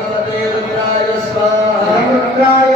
भगवते रुद्राय स्वाहा रुद्राय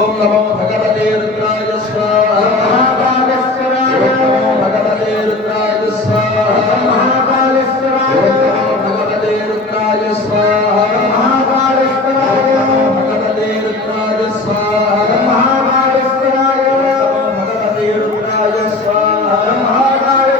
ओम नमो भगवते रुद्राय स्वाहा महाकालेश्वराय ओम नमो भगवते रुद्राय स्वाहा महाकालेश्वराय ओम नमो भगवते रुद्राय स्वाहा महाकालेश्वराय ओम नमो भगवते रुद्राय स्वाहा महाकालेश्वराय ओम नमो भगवते रुद्राय स्वाहा महाकालेश्वराय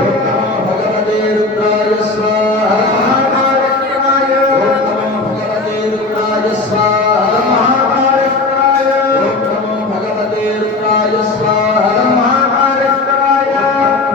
ओम नमो भगवते रुद्राय स्वाहा महाकालेश्वराय ओम नमो भगवते रुद्राय स्वाहा महाकालेश्वराय ओम नमो भगवते रुद्राय स्वाहा महाकालेश्वराय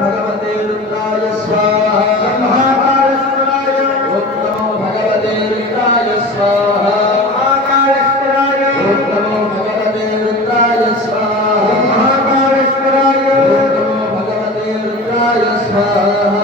भगवते रुद्राय स्वाहा महाकालेश्वराय ओम नमो भगवते रुद्राय स्वाहा महाकालेश्वराय ओम नमो भगवते रुद्राय स्वाहा महाकालेश्वराय ओम नमो भगवते रुद्राय स्वाहा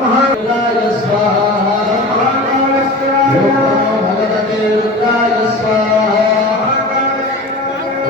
महाकालेश्वराय स्वाहा महाकालेश्वराय ओम नमो भगवते रुद्राय स्वाहा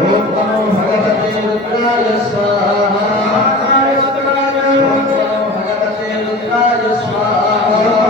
ओम नमो भगवते रुद्राय स्वाहा महाकालेश्वराय ओम नमो भगवते रुद्राय स्वाहा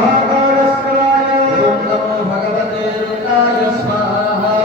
महाकालेश्वराय ओम नमो भगवते रुद्राय स्वाहा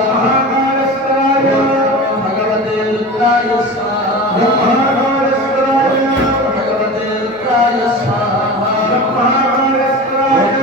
महाकालेश्वराय ओम नमो भगवते रुद्राय स्वाहा महाकालेश्वराय भगवते रुद्राय स्वाहा महाकालेश्वराय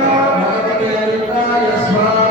भगवते रुद्राय स्वाहा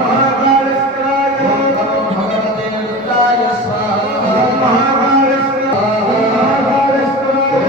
महाकालेश्वराय ओम नमो भगवते रुद्राय स्वाहा महाकालेश्वराय महाकालेश्वराय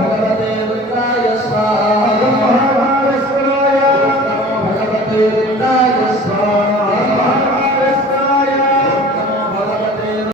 भगवते रुद्राय स्वाहा महाकालेश्वराय नमो भगवते रुद्राय स्वाहा